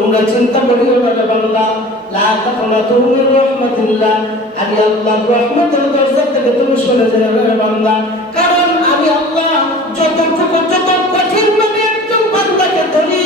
তোমরা চিন্তা করিও না বান্দা, লা তাকনাতু মির রাহমাতিল্লাহ, আমি আল্লাহর রহমতের দরজা থেকে তুমি সরে যাবে না বান্দা। কারণ আমি আল্লাহ যত কঠিন ভাবে একজন বান্দাকে ধরি,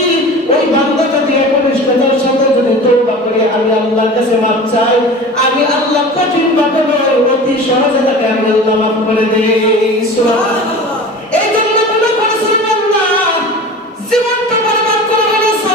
ওই বান্দা যদি একনিষ্ঠতার সাথে যদি তওবা করে আমি আল্লাহর কাছে মাফ চাই, আমি আল্লাহ কঠিন ভাবে নয়, অতি সহজে তাকে আমি আল্লাহ মাফ করে দেই। সুবহানাল্লাহ। এই জন্য বলে করেছেন বান্দা, জীবনটা বরবাদ করে ফেলেছো,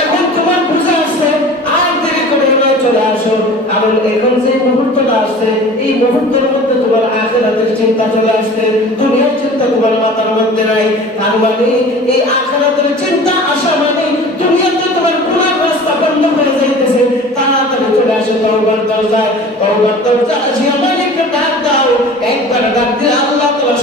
এখন তোমার বুঝে আসছে, আর দেরি করে নয়, চলে আসো। কারণ এখন যে মুহূর্তটা আসছে, এই মুহূর্তের মধ্যে তোমার আখিরাতের চিন্তা চলে আসছে, দুনিয়ার চিন্তা তোমার মাথার মধ্যে নাই। তার মানে এই আখিরাতের চিন্তা আসা মানে দুনিয়াতে তোমার গুনার রাস্তা বন্ধ হয়ে যাইতেছে। তাড়াতাড়ি চলে আসো তওবার দরজায়, তওবার দরজা আসিয়া মালিককে ডাক দাও। একবার ডাক দিলে আল্লাহ তাআলা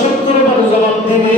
70 বার জবাব দিবে।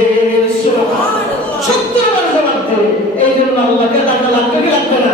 সুবহানাল্লাহ। 70 বার জবাব দিবে। এই জন্য আল্লাহকে ডাকা লাগবে কি লাগবে না?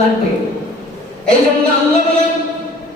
লাগবে। এই জন্য আল্লাহ বলেন,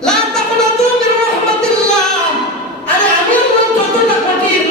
লা তাকনাতু মির রাহমাতিল্লাহ, আরে আমি আল্লাহ যতটা কঠিন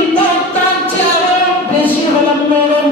তার চেয়ে আরো বেশি হলাম নরম।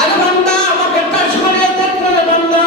আরে বান্দা আমাকে টাচ করিয়া দেখো রে বান্দা,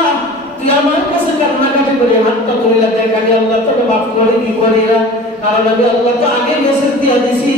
তুই আমার কাছে কান্নাকাটি করে হাতটা তুলে দেখ, আমি আল্লাহ তোকে মাফ করে কি করি না। কারণ আমি আল্লাহ তো আগে মেসেজ দিয়ে দিছি,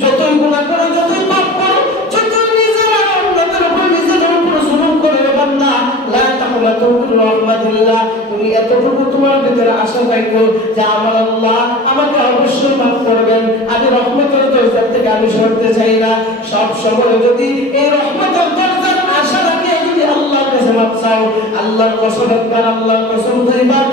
যতই গুনাহ করো, যতই পাপ করো, যতই নিজেরা আল্লাহর উপর নিজেদের উপর জুলুম করে রে বান্দা, লা তাকনাতু মির রাহমাতিল্লাহ, তুমি এতটুকু তোমার ভিতরে আশা রাখো যে আমার আল্লাহ আমাকে অবশ্যই মাফ করবেন, আমি রহমতের দরজা থেকে আমি সরতে চাই না। সব সময় যদি এই রহমতের দরজার আশা রাখে যদি আল্লাহর কাছে মাফ চাও, আল্লাহর কসম একবার, আল্লাহর কসম দুইবার,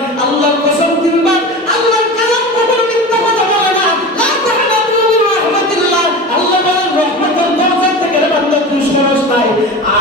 আল্লাহর কসম তিনবার, আল্লাহর কালাম কখনো মিথ্যা কথা বলে না। লা তাকনাতু মির রাহমাতিল্লাহ, আল্লাহ বলেন রহমতের দরজা থেকে রে বান্দা তুই সরস নাই,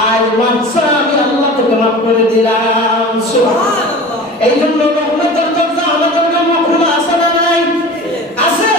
আজ মাফ চা, আমি আল্লাহ তোকে মাফ করে দিলাম। সুবহানাল্লাহ। এই জন্য রহমতের দরজা আমাদের জন্য খোলা আছে না নাই? আছে।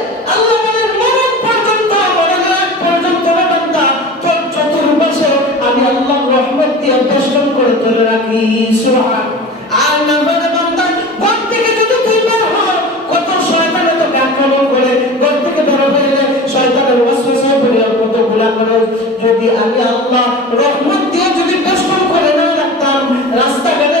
আল্লাহ বলেন মরণ পর্যন্ত, মরণের আগ পর্যন্ত রে বান্দা তোর চতুর্পাশে আমি আল্লাহর রহমত দিয়ে বেষ্টন করে ধরে রাখি। সুবহানাল্লাহ। আর না বলে বান্দা ঘর থেকে যদি তুই বের হও, কত শয়তানে তোকে আক্রমণ করে, ঘর থেকে বের হইলে শয়তানের ওয়াসওয়াসায় পড়ে কত গুনাহ করে। যদি আমি আল্লাহ রহমত দিয়ে যদি বেষ্টন করে না রাখতাম, রাস্তাঘাটে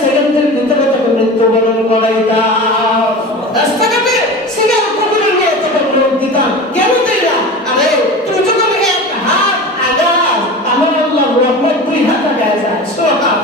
সেকেন্ডের ভিতরে তোকে মৃত্যুবরণ করাইতাম, রাস্তাঘাটে সিগার কুকুরে নিয়ে তোকে লোক দিতাম। কেন দেই না? আরে তুই যখন এক হাত আগাস, আমার আল্লাহ রহমত 2 হাত আগায় যায়। সুবহানাল্লাহ।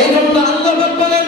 এই জন্য আল্লাহ বলেন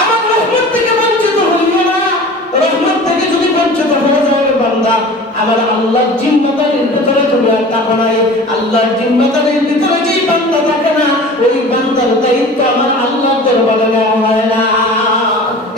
আমার রহমত থেকে বঞ্চিত হইও না। রহমত থেকে যদি বঞ্চিত হয়ে যাও বান্দা, আমার আল্লাহর জিম্মাদারির ভিতরে তুমি আর থাকো নাই। আল্লাহর জিম্মাদারির ভিতরে যেই বান্দা থাকে না, ওই বান্দার দায়িত্ব আমার আল্লাহর দরবারে নেওয়া হয় না।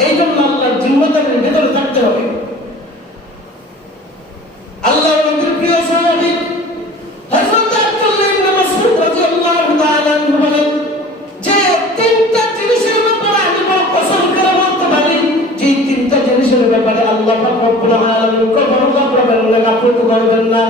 এই জন্য আল্লাহর জিম্মাদারির ভিতরে থাকতে হবে। আল্লাহর নবীর প্রিয় সাহাবী হযরত আব্দুল্লাহ ইবনে মাসউদ রাদিয়াল্লাহু তাআলা আনহু বলেন যে 3টা জিনিসের ব্যাপারে আমি কসম করে বলতে পারি, যে 3টা জিনিসের ব্যাপারে আল্লাহ রব্বুল আলামিন কখনো গাফিল করবেন না,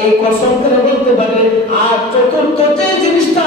এই কসম করে বলতে পারে। আর চতুর্থ যে জিনিসটা,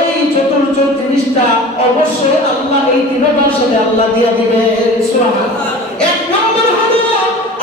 এই চতুর্থ জিনিসটা অবশ্যই আল্লাহ এই 3টার সাথে আল্লাহ দিয়ে দিবেন। সুবহানাল্লাহ। 1 নম্বর হলো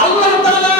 আল্লাহ তাআলা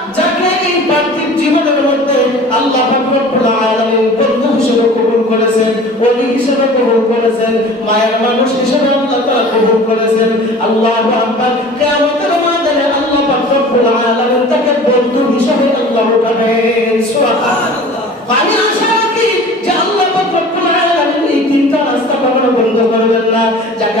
যাকে এই পার্থিব জীবনের মধ্যে আল্লাহ রব্বুল আলামিন বন্ধু হিসেবে কবুল করেছেন, ওলি হিসেবে কবুল করেছেন, মায়ের মানুষ হিসেবে আল্লাহ তাআলা কবুল করেছেন। আল্লাহু আকবার। কিয়ামতের ময়দানে আল্লাহ রব্বুল আলামিন তাকে বন্ধু হিসেবে আল্লাহ উঠাবেন। সুবহানাল্লাহ। আমি আশা রাখি যে আল্লাহ রব্বুল আলামিন এই 3টা রাস্তা কখনো বন্ধ করবেন না। যাকে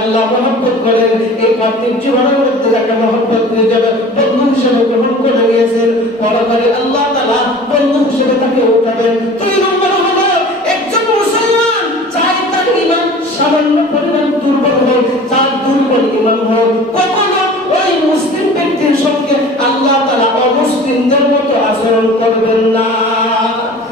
আল্লাহ মহব্বত করেন, এই পার্থিব জীবনের মধ্যে যাকে মহব্বত করে যাবে বন্ধু হিসেবে গ্রহণ করে নিয়েছেন, পরকালে আল্লাহ তাআলা বন্ধু হিসেবে তাকে উঠাবেন। 2 নম্বর হলো একজন মুসলমান চাই তার ঈমান সামান্য পরিমাণ দুর্বল হোক, তার দুর্বল ঈমান হোক, কখনো ওই মুসলিম ব্যক্তির সঙ্গে আল্লাহ তাআলা অমুসলিমদের মতো আচরণ করবেন না।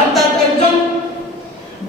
অর্থাৎ একজন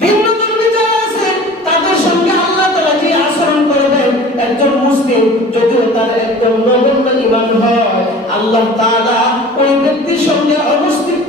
ভিন্ন ধর্মী যারা আছে তাদের সঙ্গে আল্লাহ তাআলা যে আচরণ করবেন, একজন মুসলিম যদিও তার একদম নগণ্য ঈমান হয়, আল্লাহ তাআলা ওই ব্যক্তির সঙ্গে অমুসলিম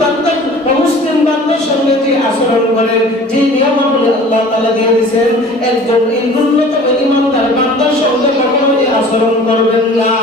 বান্দার সঙ্গে যে আচরণ করেন, যে নিয়মাবলী আল্লাহ তাআলা দিয়ে দিয়েছেন, একজন ন্যূনতম ঈমানদার বান্দার সঙ্গে কখনো এই আচরণ করবেন না।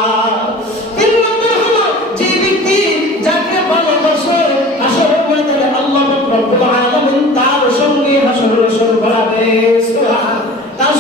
3 নম্বর হলো যে ব্যক্তি যাকে ভালোবাসে, হাসরের ময়দানে আল্লাহ রব্বুল আলামিন তার সঙ্গে হাসর করাবে। সুবহানাল্লাহ। তার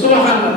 সুবহানাল্লাহ।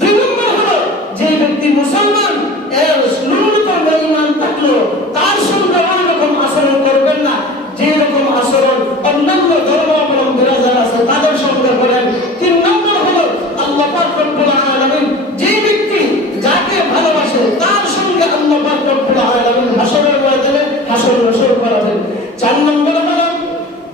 দুই নম্বর হলো যে ব্যক্তি মুসলমান এর ন্যূনতম ঈমান থাকলো তার সঙ্গে ওইরকম আচরণ করবেন না যে রকম আচরণ অন্যান্য ধর্মাবলম্বীরা যারা আছে তাদের সঙ্গে করেন। তিন নম্বর হলো আল্লাহ পাক রব্বুল আলামিন যে ব্যক্তি যাকে ভালোবাসে তার সঙ্গে আল্লাহ পাক রব্বুল আলামিন হাসরের ময়দানে হাসর নাসর করাবেন। চার নম্বর হলো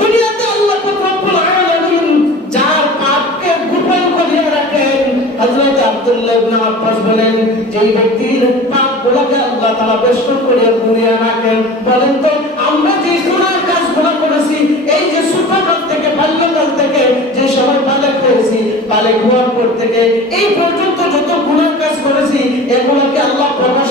দুনিয়াতে আল্লাহ পাক রব্বুল আলামিন যার পাপকে গোপন করে রাখেন। হযরত আব্দুল্লাহ ইবনে আব্বাস বলেন যে ব্যক্তির পাপগুলোকে আল্লাহ তাআলা বেষ্টন করে দুনিয়া রাখেন। বলেন তো আমরা যে গুনাহ কাজগুলো করেছি এই যে ছোটকাল থেকে বাল্যকাল থেকে যে সময় বালেগ হয়েছি বালেগ হওয়ার পর থেকে এই পর্যন্ত যত গুনাহ কাজ করেছি এগুলোকে আল্লাহ প্রকাশ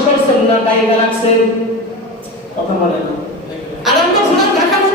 করছেন না ডাইকা রাখছেন? কথা বলেন না। আর আমরা গুনাহ দেখাবো,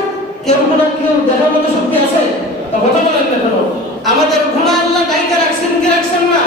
কেউ গুনাহ কেউ দেখার মতো শক্তি আছে? তো কথা বলেন না কেন? আমাদের গুনাহ আল্লাহ ডাইকা রাখছেন কি রাখছেন না?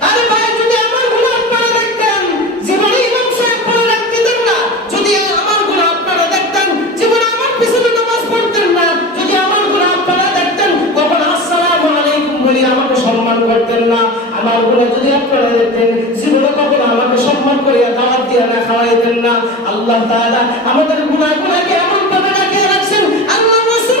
আরে ভাই যদি আমার গুনাহ আপনারা দেখতেন জীবনে ইমাম সাহেব পড়ে রাখতেন না, যদি আমার গুনাহ আপনারা দেখতেন জীবনে আমার পিছনে নামাজ পড়তেন না, যদি আমার গুনাহ আপনারা দেখতেন কখন আসসালামু আলাইকুম বলে আমাকে সম্মান করতেন না, আমার গুনাহ যদি আপনারা দেখতেন জীবনে কখন আমাকে সম্মান করিয়া দাওয়াত দিয়া না খাওয়াইতেন না। আল্লাহ তাআলা আমাদের গুনাহগুলোকে এমন ভাবে রাখিয়ে রাখছেন। আল্লাহ রাসূল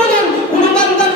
বলেন কোন বান্দার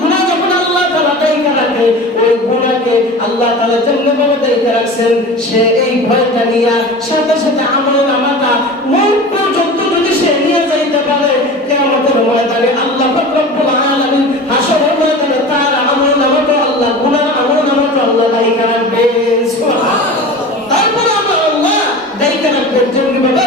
গুনাহ যখন আল্লাহ তাআলা ডাইকা রাখে ওই গুনাহকে আল্লাহ তাআলা যেমনি ভাবে ডাইকা রাখছেন সে এই ভয়টা নিয়া সাথে সাথে আমলনামাটা মূল পর্যন্ত যদি সে নিয়ে যাইতে পারে কিয়ামতের ময়দানে আল্লাহ পাক রব্বুল আলামিন হাসরের ময়দানে তার আমলনামাটা আল্লাহ গুনাহ আমলনামাটা আল্লাহ ডাইকা রাখবেন। সুবহানাল্লাহ। তারপর আল্লাহ ডাইকা রাখবেন যেমনি ভাবে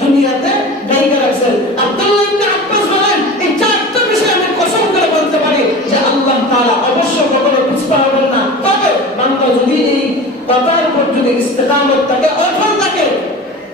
দুনিয়াতে ডাইকা রাখছেন। আব্দুল্লাহ ইবনে আব্বাস বলেন এই চারটা বিষয় আমি কসম করে বলতে পারি যে আল্লাহ তাআলা অবশ্য কখনো পিছপা হবেন না। তবে বান্দা যদি এই কথার উপর যদি ইস্তেকামত থাকে অটল থাকে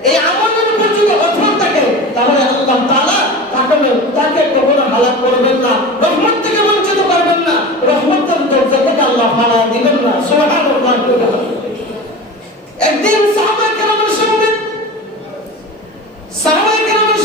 এই আমলের উপর যদি অটল থাকে তাহলে আল্লাহ তাআলা তাকে কখনো হালাক করবেন না, রহমত থেকে বঞ্চিত করবেন না, রহমতের দরজা থেকে আল্লাহ ফালা দিবেন না। সুবহানাল্লাহ। একদিন সাহাবায়ে কেরামের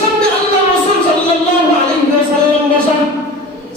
সামনে আল্লাহ রাসূল সাল্লাল্লাহু আলাইহি ওয়াসাল্লাম বসা।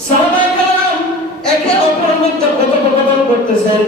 সাহাবায়ে কেরাম একে অপরের মধ্যে কথোপকথন করতেছেন,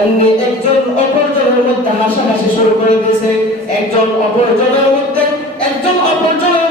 এমনি একজন অপরজনের মধ্যে হাসাহাসি শুরু করে দিয়েছে। একজন অপরজনের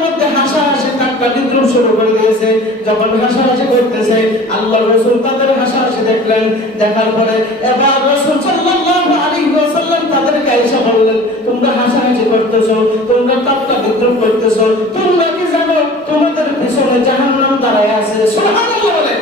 মধ্যে হাসাহাসি ঠাট্টা বিদ্রুপ শুরু করে দিয়েছে। যখন হাসাহাসি করতেছে আল্লাহ রাসূল তাদের হাসাহাসি দেখলেন। দেখার পরে এবার রাসূল সাল্লাল্লাহু আলাইহি ওয়াসাল্লাম তাদেরকে এসে বললেন তোমরা হাসাহাসি করতেছো, তোমরা ঠাট্টা বিদ্রুপ করতেছো, তোমরা কি জানো তোমাদের পিছনে জাহান্নাম দাঁড়ায় আছে? সুবহানাল্লাহ বলে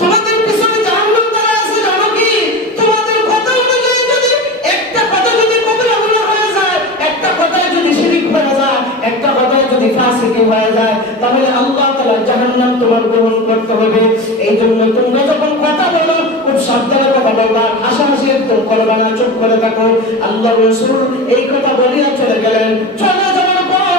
তোমাদের পিছনে জাহান্নাম দাঁড়ায় আছে জানো কি? তোমাদের কথা অনুযায়ী যদি একটা কথা যদি কবিরা গুনাহ হয়ে যায়, একটা কথায় যদি শিরক হয়ে যায়, একটা কথায় যদি ফাসিকি হয়ে যায় তাহলে আল্লাহ তাআলা জাহান্নাম তোমার গ্রহণ করতে হবে। এই জন্য তোমরা যখন কথা বলো খুব সাবধানে কথা বলবা, হাসাহাসি একদম করবা না, চুপ করে থাকো। আল্লাহ রাসূল এই কথা বলিয়া চলে গেলেন। চলে যাওয়ার পর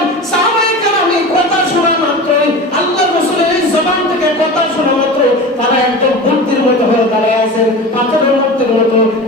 সাহাবায়ে কেরাম এই কথা শোনা মাত্রই আল্লাহ রাসূলের এই জবান থেকে কথা শোনা মাত্র তারা একদম বুদ্ধির মতো হয়ে দাঁড়িয়ে আছেন, পাথরের মতো,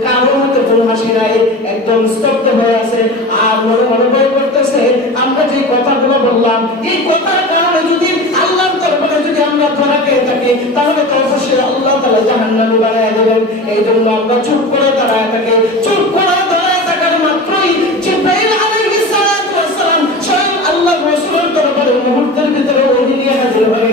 কারোর মতো কোনো হাসি নাই, একদম স্তব্ধ হয়ে আছে। আর মনে মনে ভয় করতেছে আমরা যে কথাগুলো বললাম এই কথার কারণে যদি আল্লাহর দরবারে যদি আমরা ধরা খেয়ে থাকি তাহলে তো অবশ্যই আল্লাহ তাআলা জাহান্নামে বানায় দেবেন। এই জন্য আমরা চুপ করে দাঁড়ায় থাকি। চুপ করে দাঁড়ায় থাকার মাত্রই জিবরাইল আলাইহিস সালাতু ওয়াস সালাম স্বয়ং আল্লাহ রাসূলের দরবারে মুহূর্তের ভিতরে ওহী নিয়ে হাজির হয়ে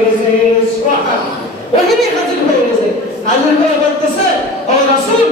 গেছে। সুবহানাল্লাহ। ওহী নিয়ে হাজির হয়ে গেছে। হাজির হয়ে বলতেছে ও রাসূল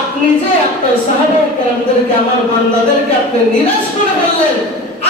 আপনি যে আপনার সাহাবায়ে কেরামদেরকে আমার বান্দাদেরকে আপনি নিরাশ করে ফেললেন,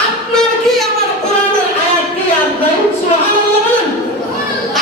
আপনার কি আমার কোরআনের আয়াত কি ইয়াদ নাই? সুবহানাল্লাহ বলেন।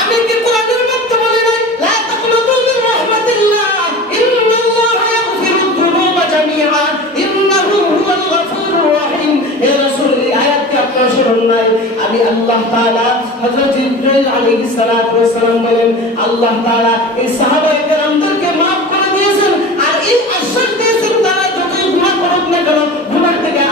আমি কি কোরআনের মধ্যে বলি নাই লা তাকনাতু মির রাহমাতিল্লাহ ইন্নাল্লাহা ইয়াগফিরুদ যুনুবা জামিআ ইন্নাহু হুয়াল গফুরুর রহিম। হে রাসূল এই আয়াত কি আপনারা শুনুন নাই? আমি আল্লাহ তাআলা হযরত জিবরাইল আলাইহিস সালাতু ওয়াস সালাম বলেন আল্লাহ তাআলা এই সাহাবায়ে কেরামদেরকে maaf করে দিয়েছেন। আর এই আশ্বাস দিয়েছেন তারা যতই গুনাহ করুক না কেন, গুনাহ থেকে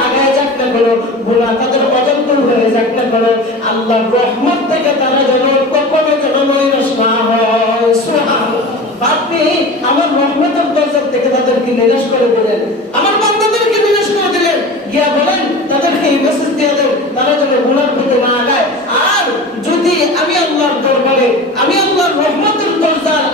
আগায় যাক না কেন, গুনাহ তাদের অজন্ত হয়ে যাক না কেন, আল্লাহর রহমত থেকে তারা যেন কখনো যেন নিরাশ না হয়। সুবহানাল্লাহ। আপনি আমার রহমতের দরজা থেকে তাদেরকে নিরাশ করে দিলেন, আমার বান্দাদেরকে নিরাশ করে দিলেন। গিয়া বলেন তাদেরকে এই মেসেজ দিয়ে দেন তারা যেন গুনার পথে না আগায়। আর যদি আমি আল্লাহর দরবারে আমি আল্লাহর রহমতের দরজার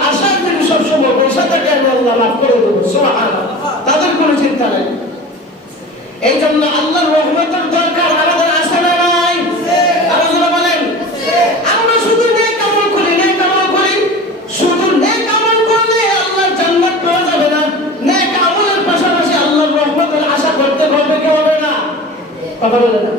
কথা বলে না,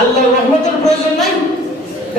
আল্লাহর রহমতের প্রয়োজন নাই।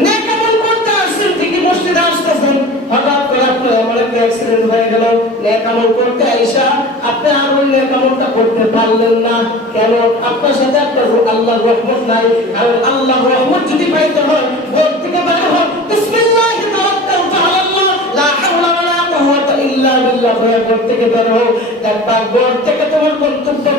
নেক আমল করতে আসছেন, ঠিকই মসজিদে আসতেছেন, হঠাৎ করে আপনার এমন একটা অ্যাক্সিডেন্ট হয়ে গেল, নেক আমল করতে আইসা আপনি আর ওই নেক আমলটা করতে পারলেন না। কেন? আপনার সাথে আপনার আল্লাহর রহমত নাই। আর আল্লাহর রহমত যদি পাইতে হয়, ঘর থেকে বের হন, বিসমিল্লাহি তাওয়াক্কালতু আলাল্লাহ, লা হাওলা ওয়ালা কুওয়াতা ইল্লা বিল্লাহ, ঘর থেকে বের হও। দেখবা ঘর থেকে তোমার গন্তব্য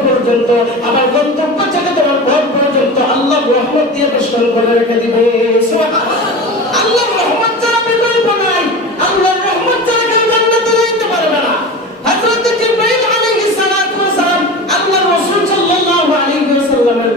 পর্যন্ত, আবার গন্তব্য থেকে তোমার ঘর পর্যন্ত আল্লাহর রহমত দিয়ে বেষ্টন করে রেখে দিবে। সুবহানাল্লাহ। আল্লাহর রহমত ছাড়া বিকল্প নাই। আল্লাহর রহমত ছাড়া কেউ জান্নাতে যেতে পারবে না। হযরত জিবরাইল আলাইহিস সালাতু ওয়াস সালাম আল্লাহর রাসূল সাল্লাল্লাহু আলাইহি ওয়াসাল্লামের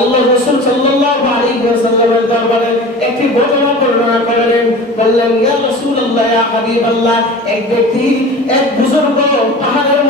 আল্লাহর রাসূল সাল্লাল্লাহু আলাইহি ওয়াসাল্লামের দরবারে একটি ঘটনা বর্ণনা করলেন। বললেন, ইয়া রাসূলুল্লাহ, ইয়া হাবিবাল্লাহ, এক ব্যক্তি, এক বুজুর্গ পাহাড়ের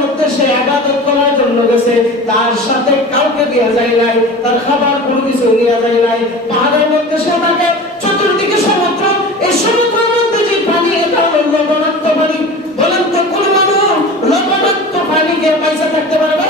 মধ্যে সে ইবাদত করার জন্য গেছে। তার সাথে কাউকে দেয়া যায় নাই, তার খাবার কোনো কিছু নেওয়া যায় নাই। পাহাড়ের মধ্যে সে থাকে, চতুর্দিকে সমুদ্র, এই সমুদ্রের মধ্যে যে পানি, এটা হলো লবণাক্ত পানি। বলেন তো কোন মানুষ লবণাক্ত পানি খেয়ে পয়সা থাকতে পারবে?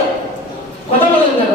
কথা বলেন না,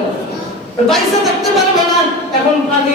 পয়সা থাকতে পারবে না। এখন পানি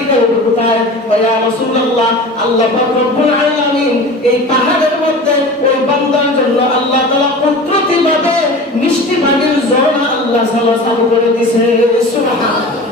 কোথায়? ইয়া রাসূলুল্লাহ, আল্লাহ পাক রব্বুল আলামিন এই পাহাড়ের মধ্যে ওই বান্দার জন্য আল্লাহ তাআলা কুদরতিভাবে মিষ্টি পানির ঝর্ণা আল্লাহ চালু করে দিয়েছে। সুবহানাল্লাহ।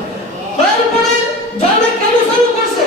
এরপরে ঝর্ণা কেন চালু করছে?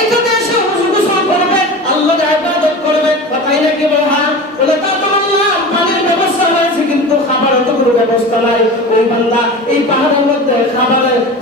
এটাতে এসে ওযু গোসল করবে, আল্লাহর ইবাদত করবে, কথাই নাকি বলহা বলে তা তো আল্লাহ পানির ব্যবস্থা হয়েছে, কিন্তু খাবারের তো কোনো ব্যবস্থা নাই। ওই বান্দা এই পাহাড়ের মধ্যে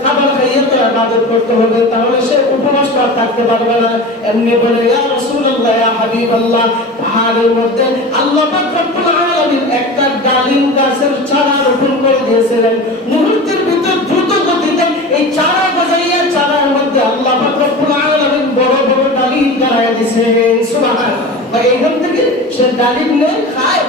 খাবার খাইয়ে তো ইবাদত করতে হবে, তাহলে সে উপবাস থাকতে পারবে না। এমনি বলে, ইয়া রাসূলুল্লাহ, ইয়া হাবিবাল্লাহ, পাহাড়ের মধ্যে আল্লাহ পাক রব্বুল আলামিন একটা ডালিম গাছের চারা রোপণ করে দিয়েছিলেন। মুহূর্তের ভিতর দ্রুত গতিতে এই চারা গজাইয়া চারার মধ্যে আল্লাহ পাক রব্বুল আলামিন বড় বড় ডালিম দাঁড়ায় দিয়েছেন। সুবহানাল্লাহ। এইখান থেকে সে ডালিম নেয়, খায়,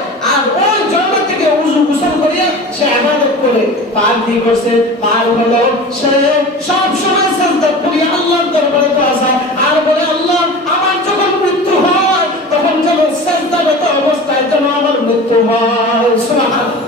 আর ওই ঝর্ণা থেকে ওযু গোসল করিয়া সে ইবাদত করে। পার কি করছে? পার হলো সে সব সময় সিজদা করে আল্লাহর দরবারে দোয়া চায়, আর বলে, আল্লাহ আমার যখন মৃত্যু হয় তখন যেন সিজদারত অবস্থায় যেন আমার মৃত্যু হয়। সুবহানাল্লাহ।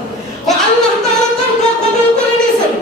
আল্লাহ তাআলা তার দোয়া কবুল করে নিয়েছেন।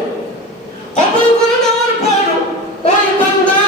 কবুল করে নেওয়ার পর ওই বান্দা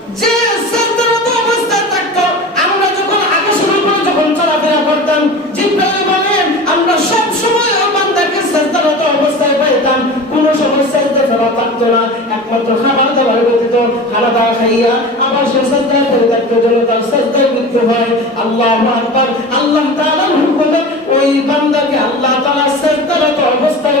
যে সিজদারত অবস্থায় থাকতো, আমরা যখন আকাশের উপরে যখন চলাফেরা করতাম, জিবরাইল বলেন আমরা সব সময় ওই বান্দাকে সিজদারত অবস্থায় পাইতাম, কোনো সময় সিজদা করা থাকতো না, একমাত্র খাবার দাবার ব্যতীত। খানা দাওয়া খাইয়া আবার সে সিজদায় পড়ে থাকতো, যেন তার সিজদায় মৃত্যু হয়। আল্লাহু আকবার। আল্লাহ তাআলার হুকুমে ওই বান্দাকে আল্লাহ তাআলা সিজদারত অবস্থায়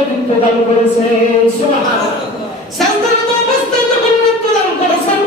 মৃত্যু দান করেছেন। সুবহানাল্লাহ। সিজদারত অবস্থায় যখন মৃত্যু দান করেছেন,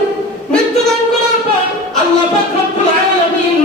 মৃত্যু দান করার পর আল্লাহ পাক রব্বুল আলামিন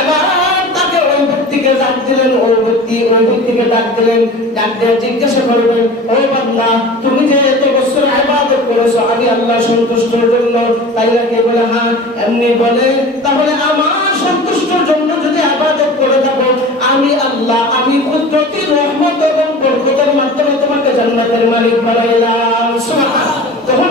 এবার তাকে ওই ব্যক্তিকে ডাক দিলেন, ওই ব্যক্তিকে ডাক দিলেন, ডাক দিয়ে জিজ্ঞাসা করবেন, ও বান্দা, তুমি যে এত বছর ইবাদত করেছো আমি আল্লাহ সন্তুষ্টির জন্য, তাই নাকি? বলে হ্যাঁ। এমনি বলে, তাহলে আমার সন্তুষ্টির জন্য যদি ইবাদত করে থাকো, আমি আল্লাহ, আমি কুদরতি রহমত এবং বরকতের মাধ্যমে তোমাকে জান্নাতের মালিক বানাইলাম। সুবহানাল্লাহ। তখন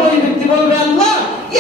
ওই ব্যক্তি বলবে, আল্লাহ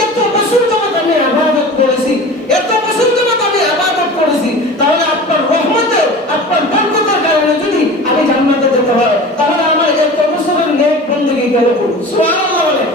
এত বছর যাবত আমি ইবাদত করেছি, এত বছর যাবত আমি ইবাদত করেছি, তাহলে আপনার রহমতে, আপনার বরকতের কারণে যদি আমি জান্নাতে যেতে হয়, তাহলে আমার এত বছরের নেক বন্দেগী কেন করব? সুবহানাল্লাহ বলে।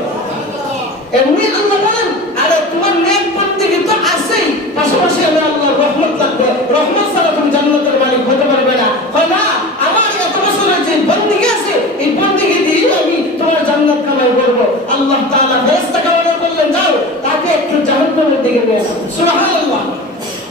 এমনি আল্লাহ বলেন, আরে তোমার নেক বন্দেগী তো আছেই, পাশাপাশি আমি আল্লাহর রহমত লাগবে, রহমত ছাড়া তুমি জান্নাতের মালিক হতে পারবে না। হয় না, আমার এত বছরের যে বন্দেগী আছে, এই বন্দেগী দিয়ে আমি তোমার জান্নাত কামাই করব। আল্লাহ তাআলা ফেরেশতাকে অর্ডার করলেন, যাও তাকে একটু জাহান্নামের দিকে নিয়ে যাও। সুবহানাল্লাহ।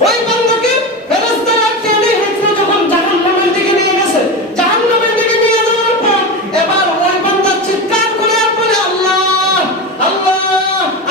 ওই বান্দাকে ফেরেশতারা টেনে হেঁচড়ে যখন জাহান্নামের দিকে নিয়ে গেছে, জাহান্নামের দিকে নিয়ে যাওয়ার পর এবার ওই বান্দা চিৎকার করে আর বলে, আল্লাহ আল্লাহ,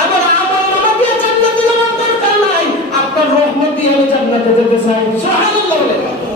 আমার আমল নামা দিয়ে জান্নাতে যাওয়ার দরকার নাই, আপনার রহমত দিয়ে আমি জান্নাতে যেতে চাই। সুবহানাল্লাহ।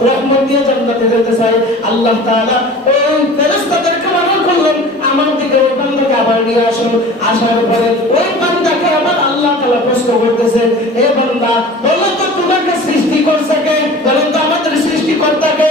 রহমত দিয়ে জান্নাতে যেতে চাই। আল্লাহ তাআলা ওই ফেরেশতাদেরকে অর্ডার করলেন, আমার দিকে ওই বান্দাকে আবার নিয়ে আসুন। আসার পরে ওই বান্দাকে আবার আল্লাহ তাআলা প্রশ্ন করতেছেন, এ বান্দা, বলো তো তোমাকে সৃষ্টি করছে কে? বলেন তো আমাদের সৃষ্টিকর্তা কে?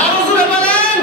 আর জোরে বলেন।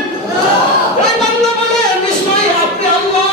ওই বান্দা বলে, নিশ্চয়ই আপনি আল্লাহ,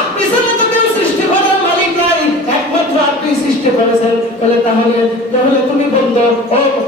আপনি ছাড়া তো কেউ সৃষ্টি করার মালিক নাই, একমাত্র আপনি সৃষ্টি করেছেন। বলে তাহলে তুমি বন্ধ,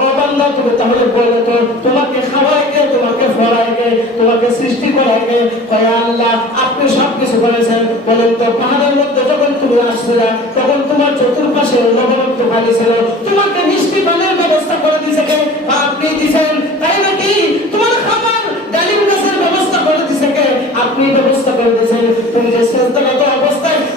ও বান্দা আল্লাহ তুমি তাহলে বলে তো তোমাকে খাওয়ায় কে, তোমাকে ফরায় কে, তোমাকে সৃষ্টি করায় কে? কয় আল্লাহ আপনি সব কিছু করেছেন। বলেন তো পাহাড়ের মধ্যে যখন তুমি আসছিলা তখন তোমার চতুর্পাশে লবণাক্ত পানি ছিল, তোমাকে মিষ্টি পানির ব্যবস্থা করে দিয়েছে কে? আপনি দিয়েছেন, তাই নাকি? তোমার খাবার ডালিম গাছের ব্যবস্থা করে দিয়েছে কে? আপনি ব্যবস্থা করে দিয়েছেন। তুমি যে সেজদারত অবস্থায়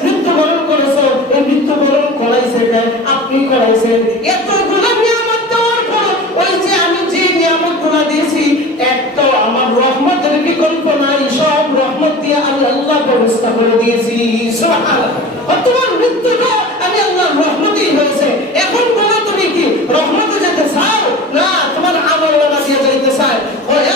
মৃত্যুবরণ করেছো, এই মৃত্যুবরণ করাইছে কে? আপনি করাইছেন। এতগুলো নিয়ামত দেওয়ার পর ওই যে আমি যে নিয়ামতগুলো দিয়েছি একটা আমার রহমতের বিকল্প নাই, সব রহমত দিয়ে আমি আল্লাহ ব্যবস্থা করে দিয়েছি। সুবহানাল্লাহ। তোমার মৃত্যুটা আমি আল্লাহর রহমতই হয়েছে। এখন বলো তুমি কি রহমতে যেতে চাও না তোমার আমলনামা দিয়ে যাইতে চাও? ও হে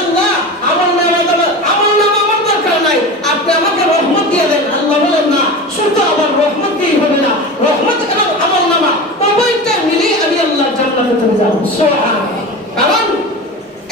আল্লাহ আমলনামা আমার দরকার নাই, আপনি আমাকে রহমত দিয়ে দেন। আল্লাহ বলেন না, শুধু আমার রহমত দিয়েই হবে না, রহমত এবং আমলনামা উভয়টা মিলিয়ে আমি আল্লাহর জান্নাতে চলে যাব। সুবহানাল্লাহ। কারণ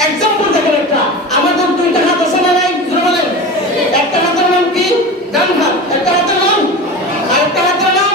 এক্সাম্পল দেখেন, একটা আমাদের দুইটা হাত আছে না নাই? বলেন, একটা হাতের নাম কি? ডান হাত। একটা হাতের নাম, আরেকটা হাতের নাম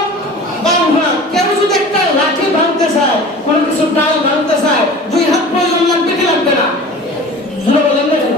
বাম হাত। কেউ যদি একটা লাঠি ভাঙতে চায়, কোনো কিছু ডাল ভাঙতে চায়, দুই হাত প্রয়োজন লাগবে কি লাগবে না? বলেন না কেন?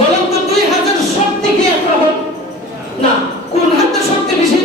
বলেন তো দুই হাতের শক্তি কি একরকম না? কোন হাতে শক্তি বেশি?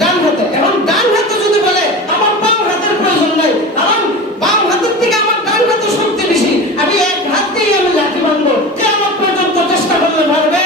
ডান হাতে। এখন ডান হাতে যদি বলে আমার বাম হাতের প্রয়োজন নাই, কারণ বাম হাতের থেকে আমার ডান হাতে শক্তি বেশি, আমি এক হাত দিয়ে আমি লাঠি ভাঙবো, কে আমার পর্যন্ত চেষ্টা করলে পারবে?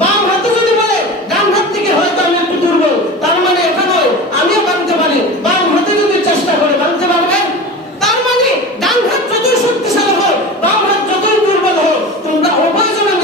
বাম হাতে যদি বলে ডান হাত থেকে হয়তো আমি একটু দুর্বল, তার মানে এটা নয় আমিও ভাঙতে পারি। বাম হাতে যদি চেষ্টা করে ভাঙতে পারবে, তার মানে ডান হাত যতই শক্তিশালী হোক, বাম হাত যতই দুর্বল হোক, তোমরা উভয়জনে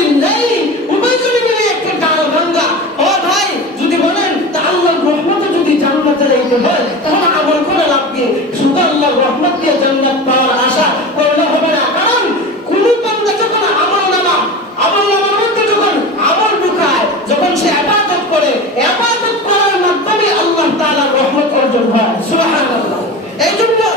মিলে একটা ডাল ভাঙা। ও ভাই, যদি বলেন তা আল্লাহর রহমতে যদি জান্নাতে যাইতে হয় তাহলে আমল করে লাভ কি? শুধু আল্লাহর রহমত দিয়ে জান্নাত পাওয়ার আশা করলে হবে না। কারণ কোন বান্দা যখন আমলনামার মধ্যে যখন আমল ঢুকায়, যখন সে ইবাদত করে, ইবাদত করার মাধ্যমে আল্লাহ তাআলার রহমত অর্জন হয়। সুবহানাল্লাহ। এইজন্য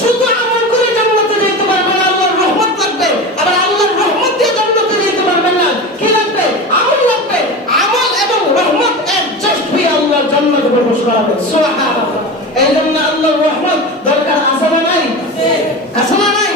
শুধু আমল করে জান্নাতে যেতে পারবে না, আল্লাহর রহমত লাগবে। আবার আল্লাহর রহমত দিয়ে জান্নাতে যেতে পারবে না, কি লাগবে? আমল লাগবে। আমল এবং রহমত অ্যাডজাস্ট হয়ে আল্লাহর জান্নাতে প্রবেশ করাবে। সুবহানাল্লাহ। এইজন্য আল্লাহর রহমত দরকার আছে না নাই? আছে না নাই?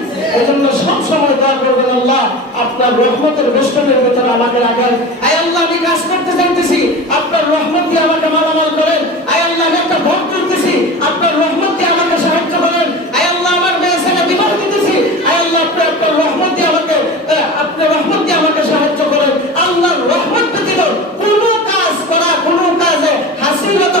এইজন্য সব সময় দোয়া করবেন, আল্লাহ আপনার রহমতের বেষ্টনের ভিতরে আমাকে রাখেন। আয় আল্লাহ আমি কাজ করতে চাইতেছি, আপনার রহমত দিয়ে আমাকে মালামাল করেন। আয় আল্লাহ আমি একটা ভোট করতেছি, আপনার রহমত দিয়ে আমাকে সাহায্য করেন। আয় আল্লাহ আমার মেয়ে ছেলে বিবাহ দিতেছি, আয় আল্লাহ আপনি আপনার রহমত দিয়ে আমাকে সাহায্য করেন। আল্লাহর রহমত ব্যতীত কোনো কাজ করা, কোনো কাজে হাসিলতা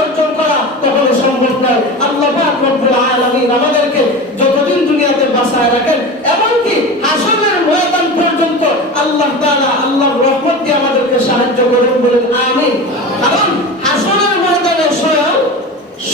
অর্জন করা কখনো সম্ভব নয়। আল্লাহ পাক রব্বুল আলামিন আমাদেরকে যতদিন দুনিয়াতে বাঁচায় রাখেন, এমনকি হাসরের ময়দান পর্যন্ত আল্লাহ তাআলা আল্লাহর রহমত দিয়ে আমাদেরকে সাহায্য করেন, বলেন আমিন। কারণ হাসরের ময়দানে স্বয়ং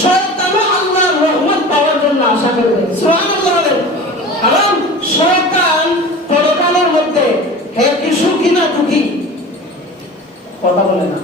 শয়তানও আল্লাহর রহমত পাওয়ার জন্য আশা করবে। সুবহানাল্লাহ বলেন। কারণ শয়তান পরকালের মধ্যে হে কি সুখী না দুঃখী? কথা বলে না।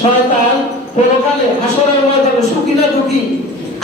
শয়তান পরকালে হাসরের ময়দানে সুখী না দুঃখী?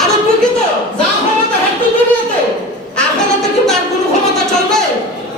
আরে দুঃখী তো, যা ক্ষমতা হেতু দুনিয়াতে, আখিরাতে কি তার কোনো ক্ষমতা চলবে?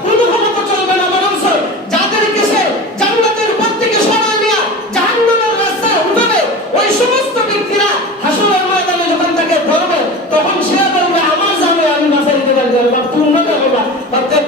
কোনো ক্ষমতা চলবে না। বরঞ্চ যাদেরকে সে জান্নাতের পথ থেকে সরায় নিয়ে জাহান্নামের রাস্তায় উঠাবে, ওই সমস্ত ব্যক্তিরা হাসরের ময়দানে যখন তাকে ধরবে, তখন সে বলবে আমার জানে আমি বাঁচাই দিতে পারবো না। তোমরা বলবা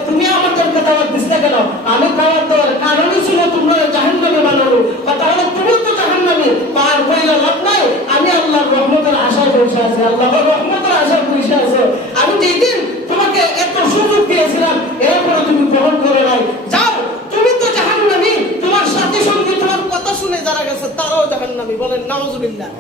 তুমি আমাদেরকে দাওয়াত দিছিলে কেন? আমি দাওয়াত দেওয়ার কারণই ছিল তোমরা জাহান্নামে বানাবো। তাহলে তুমি তো জাহান্নামে পার হইলে লাভ নাই। আমি আল্লাহর রহমতের আশায় বসে আছি, আল্লাহর রহমতের আশায় বসে আছে। আমি যেদিন তোমাকে এত সুযোগ দিয়েছিলাম, এরপরে তুমি গ্রহণ করে নাই, যাও তুমি তো জাহান্নামী, তোমার সাথী সঙ্গী তোমার কথা শুনে যারা গেছে তারাও জাহান্নামী। বলেন নাউজুবিল্লাহ।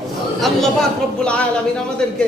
আল্লাহ পাক রব্বুল আলামিন আমাদেরকে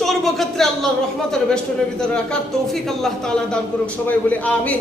সর্বক্ষেত্রে আল্লাহর রহমতের বেষ্টনের ভিতরে রাখার তৌফিক আল্লাহ তাআলা দান করুক। সবাই বলে আমিন।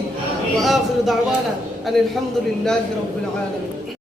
ওয়া আখিরু দাওয়ানা আনিল হামদুলিল্লাহি রাব্বিল আলামিন।